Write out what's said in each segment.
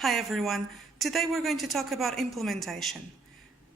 Hi everyone, today we're going to talk about implementation.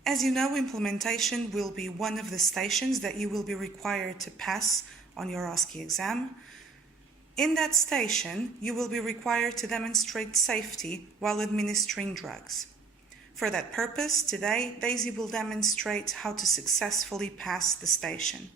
As you know, implementation will be one of the stations that you will be required to pass on your OSCE exam. In that station, you will be required to demonstrate safety while administering drugs. For that purpose, today, Daisy will demonstrate how to successfully pass the station.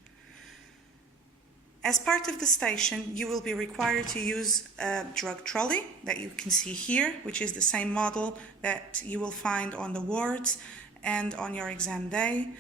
As part of the station, you will be required to use a drug trolley that you can see here, which is the same model that you will find on the wards and on your exam day.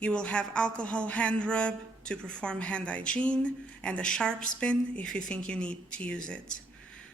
You will have alcohol hand rub to perform hand hygiene and a sharp spin if you think you need to use it.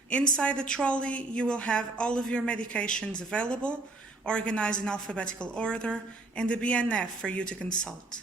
Inside the trolley, you will have all of your medications available, organized in alphabetical order, and a BNF for you to consult.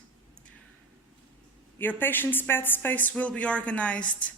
Your patient's bed space will be organized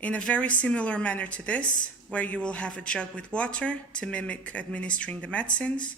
in a very similar manner to this, where you will have a jug with water to mimic administering the medicines,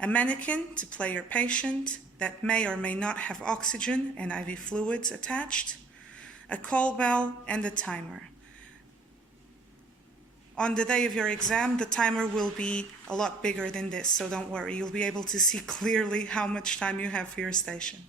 a mannequin to play your patient that may or may not have oxygen and IV fluids attached, a call bell, and a timer. On the day of your exam, the timer will be a lot bigger than this, so don't worry, you'll be able to see clearly how much time you have for your station.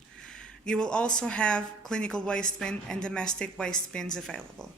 You will also have clinical waste bin and domestic waste bins available.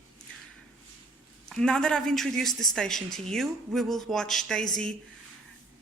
Now that I've introduced the station to you, we will watch Daisy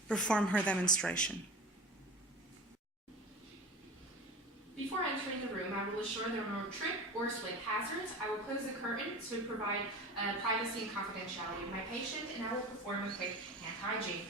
perform her demonstration. Before entering the room, I will assure there are no trip or slip hazards. I will close the curtain to provide privacy and confidentiality of my patient, and I will perform a quick hand hygiene.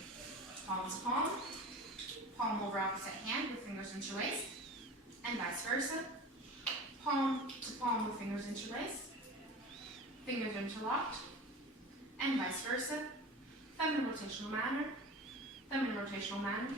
Palm to palm, palm over opposite hand with fingers interlaced, and vice versa. Palm to palm with fingers interlaced, fingers interlocked, and vice versa. Thumb in rotational manner, thumb in rotational manner.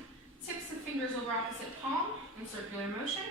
Tips of fingers over opposite palm in circular motion,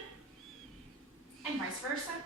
and vice versa.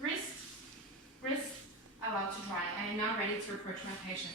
Wrist, wrist, allowed to dry. I am now ready to approach my patient.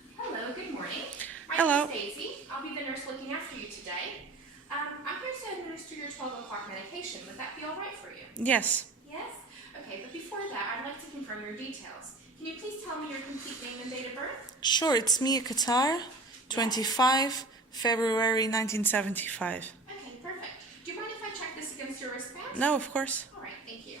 Hello, good morning. My name is Daisy. I'll be the nurse looking after you today. I'm here to administer your 12 o'clock medication. Would that be all right for you? Yes. Yes? Okay, but before that, I'd like to confirm your details. Can you please tell me your complete name and date of birth? Sure, it's Mia Qatar, 25 February 1975. Okay, perfect. Do you mind if I check this against your wristband? No, of course. All right, thank you.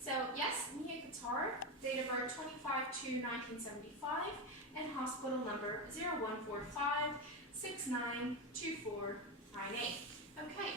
So, yes, Mia Qatar, date of birth 25/2/1975, and hospital number 0145 692498. Okay.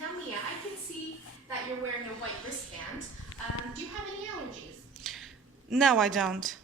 Now, Mia, I can see that you're wearing a white wristband. Do you have any allergies? No, I don't.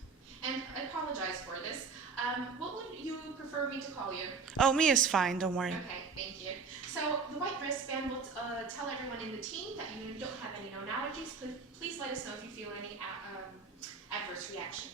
And I apologize for this. What would you prefer me to call you? Oh, Mia's fine, don't worry. Okay, thank you. So the white wristband will tell everyone in the team that you don't have any known allergies. Please let us know if you feel any adverse reaction.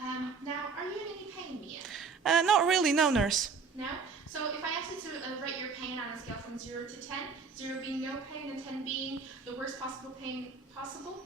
Now, are you in any pain, Mia? Not really, no, nurse. No? So if I asked you to rate your pain on a scale from 0 to 10, 0 being no pain and 10 being the worst possible pain possible?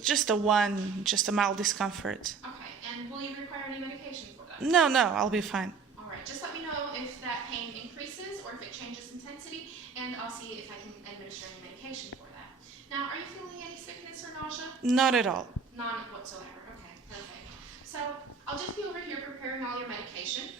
Just a 1, just a mild discomfort. Okay, and will you require any medication for that? No, I'll be fine. All right, just let me know if that pain increases or if it changes intensity, and I'll see if I can administer any medication for that. Now, are you feeling any sickness or nausea? Not at all. None whatsoever. Okay, perfect. So I'll just be over here preparing all your medication.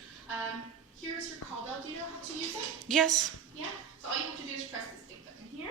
Here's your call bell. Do you know how to use it? Yes. Yeah? So all you have to do is press this big button here.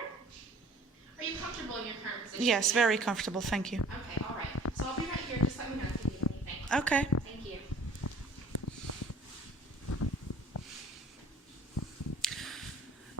Are you comfortable in your current position? Yes, very comfortable, thank you. Okay, all right. So I'll be right here. Just let me know if you need anything. Okay. Thank you.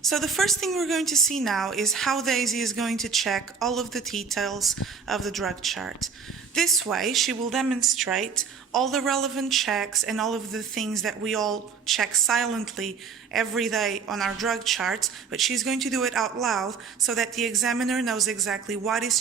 So the first thing we're going to see now is how Daisy is going to check all of the details of the drug chart. This way, she will demonstrate all the relevant checks and all of the things that we all check silently every day on our drug charts, but she's going to do it out loud so that the examiner knows exactly what is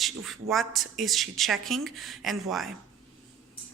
she checking and why.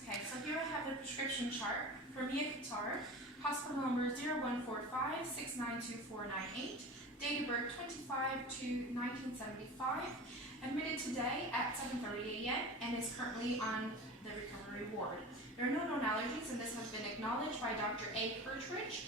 Okay, so here I have the prescription chart for Mia Qatar, hospital number 0145 692498, date of birth 25/2/1975, admitted today at 7:30 a.m. and is currently on the recovery ward. There are no known allergies, and this has been acknowledged by Dr. A. Kirchridge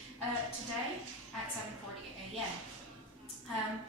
today at 7:40 a.m.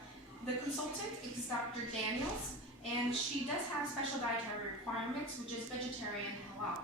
The consultant is Dr. Daniels, and she does have special dietary requirements, which is vegetarian and halal.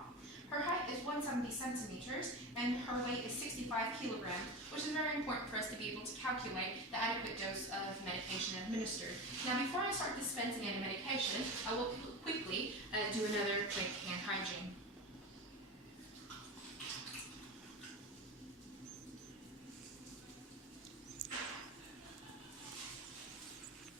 Her height is 170 centimeters and her weight is 65 kilograms, which is very important for us to be able to calculate the adequate dose of medication administered. Now, before I start dispensing any medication, I will quickly do another quick hand hygiene.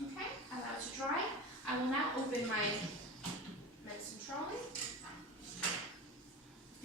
Okay, allow it to dry. I will now open my medicine trolley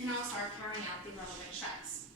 and I'll start carrying out the relevant checks.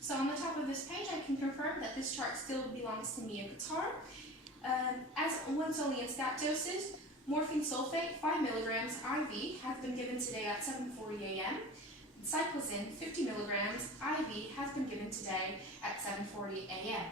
So on the top of this page, I can confirm that this chart still belongs to me and Qatar. As once only in stat doses, morphine sulfate 5 milligrams IV has been given today at 7:40 a.m. Cyclizin 50 milligrams IV has been given today at 7:40 a.m.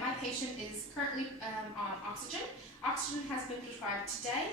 My patient is currently on oxygen. Oxygen has been prescribed today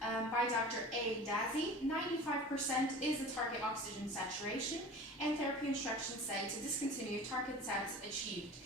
by Dr. A. Daisy. 95% is the target oxygen saturation, and therapy instructions say to discontinue if target sats achieved.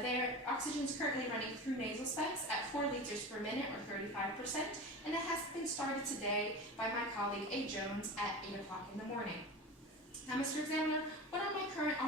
Their oxygen is currently running through nasal specs at 4 liters per minute or 35%, and it has been started today by my colleague A. Jones at 8 o'clock in the morning. Now, Mr. Examiner, what are my current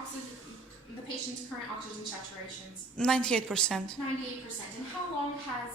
the patient's current oxygen saturations? 98%. 98%. And how long has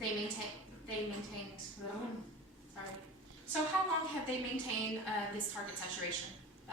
they maintained? Sorry. So how long have they maintained this target saturation?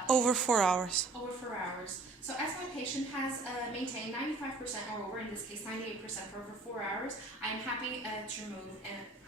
Over 4 hours. Over 4 hours. So as my patient has maintained 95% or over, in this case 98% for over 4 hours, I am happy to remove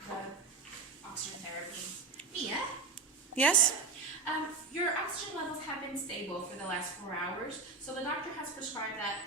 the oxygen therapy. Mia? Yes? Your oxygen levels have been stable for the last 4 hours, so the doctor has prescribed that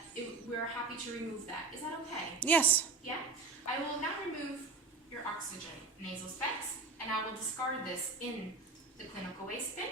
we're happy to remove that. Is that okay? Yes. Yeah? I will now remove your oxygen nasal specs, and I will discard this in the clinical waste bin.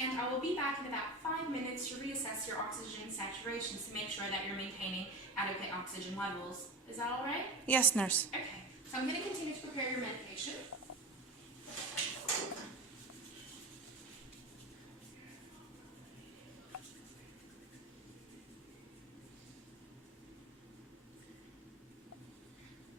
And I will be back in about 5 minutes to reassess your oxygen saturations to make sure that you're maintaining adequate oxygen levels. Is that all right? Yes, nurse. Okay, so I'm going to continue to prepare your medication.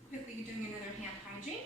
Quickly doing another hand hygiene.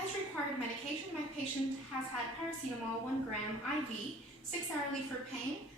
As required medication, my patient has had paracetamol 1 gram IV, 6 hourly for pain,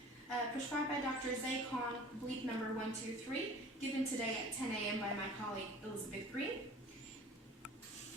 prescribed by Dr. Zaycon, bleep number 123, given today at 10 a.m. by my colleague Elizabeth Green.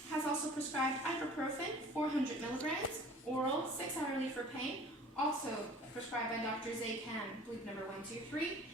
Has also prescribed ibuprofen 400 milligrams, oral, 6 hourly for pain, also prescribed by Dr. Zaycon, bleep number 123,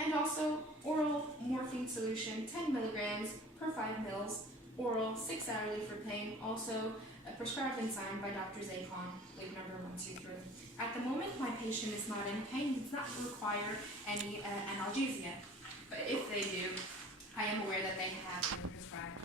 and also oral morphine solution 10 milligrams per 5 mils, oral 6 hourly for pain, also prescribed and signed by Dr. Zaycon, bleep number 123. At the moment, my patient is not in pain, does not require any analgesia, but if they do, I am aware that they have been prescribed.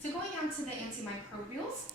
So going on to the antimicrobials.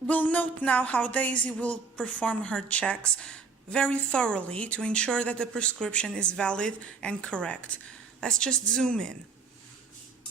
We'll note now how Daisy will perform her checks very thoroughly to ensure that the prescription is valid and correct. Let's just zoom in.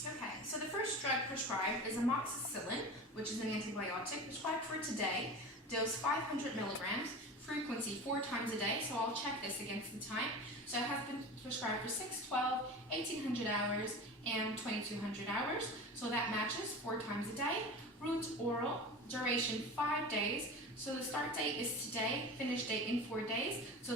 Okay, so the first drug prescribed is amoxicillin, which is an antibiotic prescribed for today, dose 500 milligrams, frequency 4 times a day, so I'll check this against the time. So it has been prescribed for 6, 12, 1800 hours, and 2200 hours, so that matches 4 times a day. Root oral, duration 5 days, so the start date is today, finish date in 4 days, so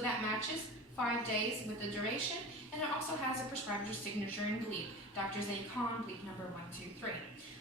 that matches 5 days with the duration, and it also has a prescriber's signature in bleep, Dr. Zaycon, bleep number 123.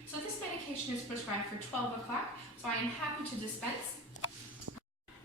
So this medication is prescribed for 12 o'clock, so I am happy to dispense.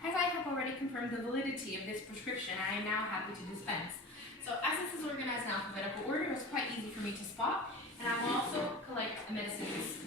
As I have already confirmed the validity of this prescription, I am now happy to dispense. So as this is organized in alphabetical order, it's quite easy for me to spot, and I will also collect a medicine's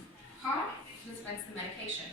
card to dispense the medication.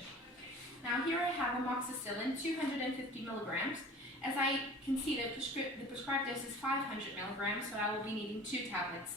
Now here I have amoxicillin, 250 milligrams. As I can see, the prescribed dose is 500 milligrams, so I will be needing 2 tablets.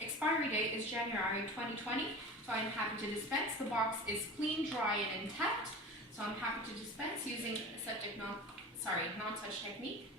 Expiry date is January 2020, so I'm happy to dispense. The box is clean, dry, and intact, so I'm happy to dispense using aseptic non-touch technique.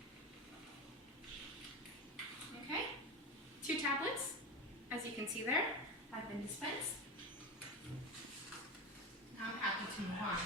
Okay, 2 tablets, as you can see there, have been dispensed. Now I'm happy to move on.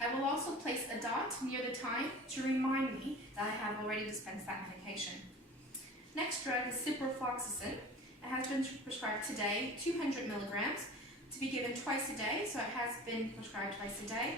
I will also place a dot near the time to remind me that I have already dispensed that medication. Next drug is ciprofloxacin. It has been prescribed today, 200 milligrams, to be given twice a day, so it has been prescribed twice a day.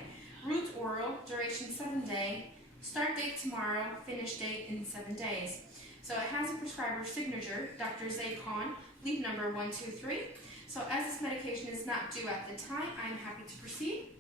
Root oral, duration 7 days, start date tomorrow, finish date in 7 days. So it has a prescriber signature, Dr. Zay Khan, lead number 123. So as this medication is not due at the time, I am happy to proceed.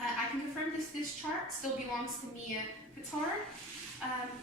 I can confirm this chart still belongs to Mia Qatar.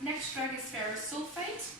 Next drug is ferrous sulfate.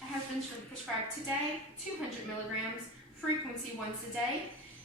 It has been prescribed today, 200 milligrams, frequency once a day.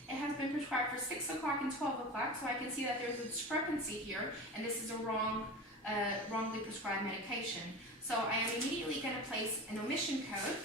It has been prescribed for 6 o'clock and 12 o'clock, so I can see that there's a discrepancy here, and this is a wrongly prescribed medication. So I am immediately going to place an omission code.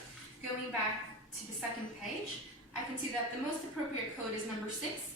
Going back to the second page, I can see that the most appropriate code is number 6,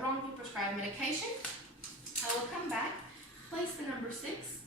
wrongly prescribed medication. I will come back, place the number 6,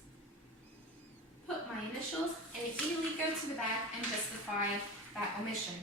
put my initials, and immediately go to the back and justify that omission.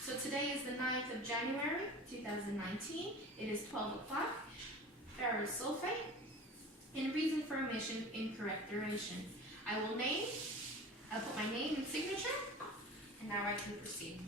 So today is the 9th of January, 2019. It is 12 o'clock. Ferrous sulfate. And reason for omission, incorrect duration. I'll put my name and signature, and now I can proceed.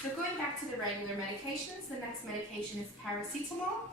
So going back to the regular medications, the next medication is paracetamol.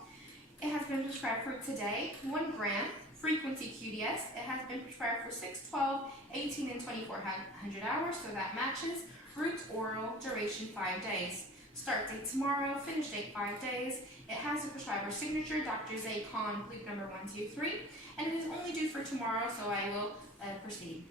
It has been prescribed for today, 1 gram, frequency QDS. It has been prescribed for 6, 12, 18, and 2400 hours, so that matches. Root oral, duration 5 days. Start date tomorrow, finish date 5 days. It has a prescriber signature, Dr. Zay Khan, bleep number 123, and it is only due for tomorrow, so I will proceed.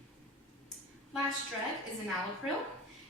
Last drug is enalapril.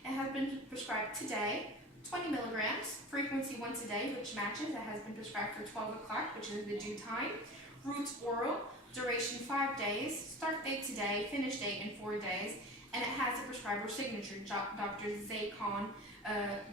It has been prescribed today, 20 milligrams, frequency once a day, which matches. It has been prescribed for 12 o'clock, which is the due time. Root oral, duration 5 days, start date today, finish date in 4 days, and it has a prescriber signature, Dr. Zay Khan,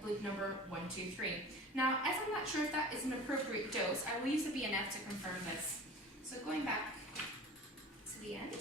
bleep number 123. Now, as I'm not sure if that is an appropriate dose, I will use the BNF to confirm this. So going back to the end.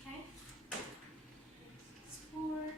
Okay. Explore.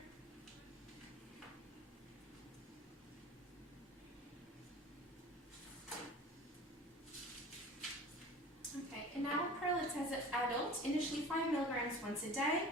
Okay, enalapril, it says adult, initially 5 milligrams once a day.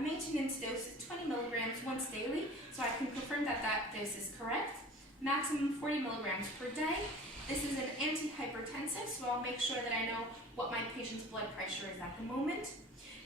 Maintenance dose is 20 milligrams once daily, so I can confirm that that dose is correct. Maximum 40 milligrams per day. This is an antihypertensive, so I'll make sure that I know what my patient's blood pressure is at the moment.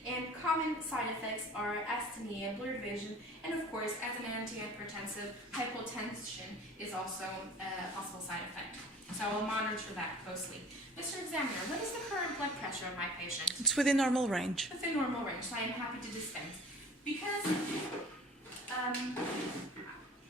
And common side effects are asthenia, blurred vision, and of course, as an antihypertensive, hypotension is also a possible side effect. So I will monitor that closely. Mr. Examiner, what is the current blood pressure of my patient? It's within normal range. Within normal range, so I am happy to dispense. Because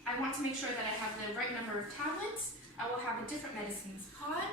I want to make sure that I have the right number of tablets, I will have a different medicines pod.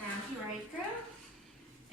Now here I go.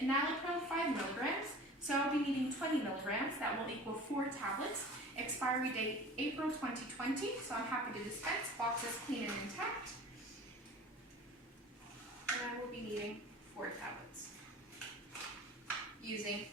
Enalapril 5 milligrams, so I'll be needing 20 milligrams, that will equal 4 tablets. Expiry date April 2020, so I'm happy to dispense. Box is clean and intact. And I will be needing 4 tablets using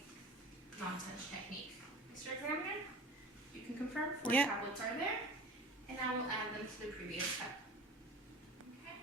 non-touch technique. Mr. Examiner, you can confirm 4 tablets are there, and I will add them to the previous step. Okay.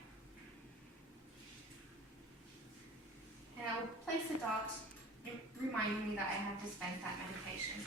And I will place a dot reminding me that I have dispensed that medication.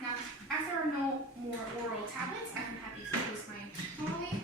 Now, as there are no more oral tablets, I'm happy to use my trolley.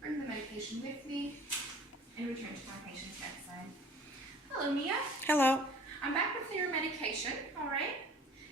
Bring the medication with me and return to my patient's bedside. Hello, Mia. Hello. I'm back with your medication, all right?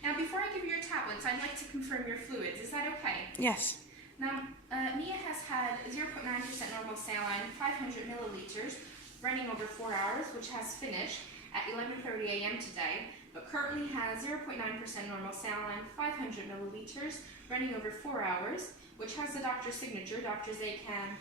Now, before I give you your tablets, I'd like to confirm your fluids. Is that okay? Yes. Now, Mia has had 0.9% normal saline, 500 milliliters, running over 4 hours, which has finished at 11:30 a.m. today, but currently has 0.9% normal saline, 500 milliliters, running over 4 hours, which has the doctor's signature, Dr. Zay Khan,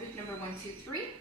week number 123. It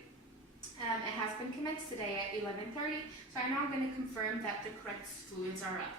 has been commenced today at 11:30, so I'm now going to confirm that the correct fluids are up.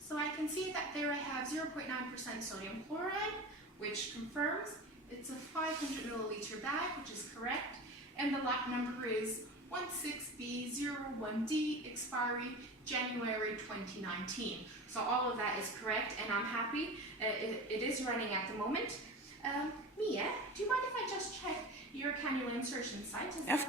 So I can see that there I have 0.9% sodium chloride, which confirms it's a 500 milliliter bag, which is correct, and the lot number is 16B01D, expiry January 2019. So all of that is correct, and I'm happy. It is running at the moment. Mia, do you mind if I just check your cannula insertion site? Of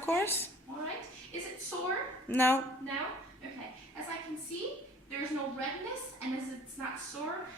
course. All right. Is it sore? No. No? Okay. As I can see, there's no redness, and as it's not sore,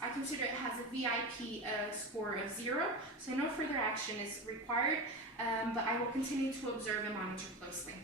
I consider it has a VIP score of 0, so no further action is required, but I will continue to observe and monitor closely.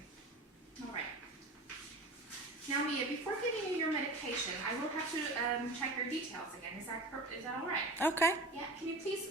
All right. Now, Mia, before giving you your medication, I will have to check your details again. Is that all right? Okay. Yeah. Can you please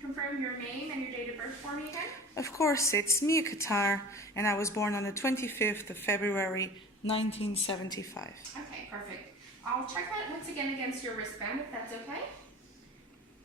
confirm your name and your date of birth for me again? Of course, it's Mia Qatar, and I was born on the 25th of February, 1975. Okay, perfect. I'll check that once again against your wristband, if that's okay.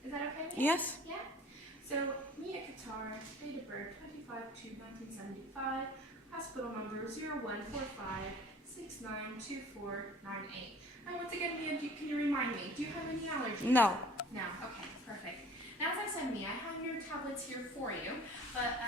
Is that okay, Mia? Yes. Yeah. So, Mia Qatar, date of birth 25/2/1975, hospital number 0145692498. And once again, Mia, can you remind me, do you have any allergies? No. No. Okay, perfect. Now, as I said, Mia, I have your tablets here for you, but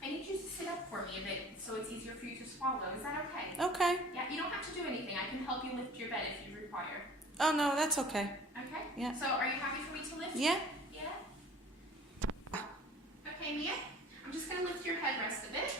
I need you to sit up for me a bit so it's easier for you to swallow. Is that okay? Okay. Yeah, you don't have to do anything. I can help you lift your bed if you require. Oh, no, that's okay. Okay? Yeah. So, are you happy for me to lift? Yeah? Yeah? Okay, Mia. I'm just going to lift your headrest a bit.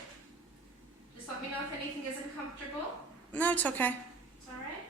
Just let me know if anything isn't comfortable. No, it's okay. It's alright?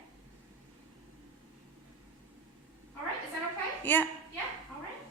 Alright, is that okay? Yeah. Yeah? Alright.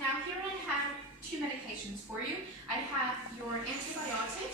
Now, here I have 2 medications for you. I have your antibiotic,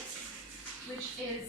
which is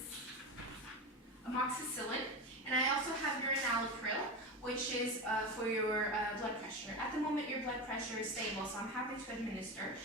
amoxicillin, and I also have your enalapril, which is for your blood pressure. At the moment, your blood pressure is stable, so I'm happy to administer.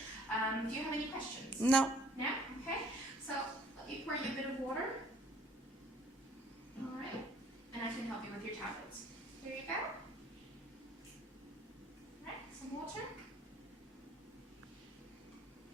Do you have any questions? No. No? Okay. So, let me pour you a bit of water. All right. And I can help you with your tablets. Here you go. All right, some water.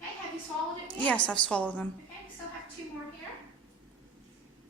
Okay, have you swallowed it yet? Yes, I've swallowed them. Okay, we still have 2 more here.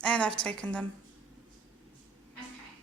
And I've taken them. Okay,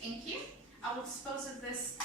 thank you. I will dispose of this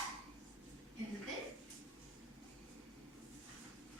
in the bin.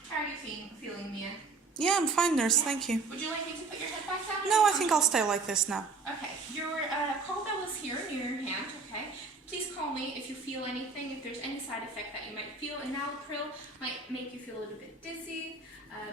How are you feeling, Mia? Yeah, I'm fine, nurse. Yeah. Thank you. Would you like me to put your head back down? No, I think I'll stay like this now. Okay, your call bell is here near your hand, okay? Please call me if you feel anything, if there's any side effect that you might feel. Enalapril might make you feel a little bit dizzy,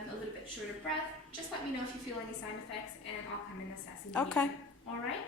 a little bit short of breath. Just let me know if you feel any side effects, and I'll come and assess it. Okay. All right?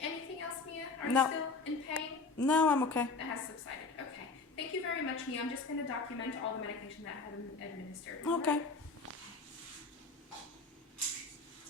Anything else, Mia? Are No. you still in pain? No, I'm okay. That has subsided. Okay. Thank you very much, Mia. I'm just going to document all the medication that I have administered. Okay.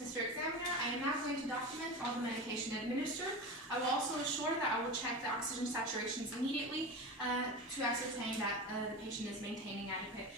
Mr. Examiner, I am now going to document all the medication administered. I will also assure that I will check the oxygen saturations immediately to ascertain that the patient is maintaining adequate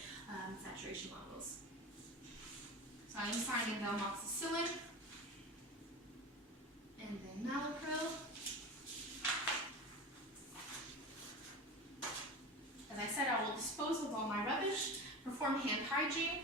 saturation levels. So I am signing the amoxicillin and the enalapril. As I said, I will dispose of all my rubbish, perform hand hygiene,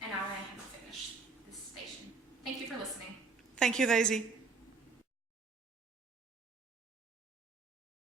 and I have finished this station. Thank you for listening. Thank you, Daisy.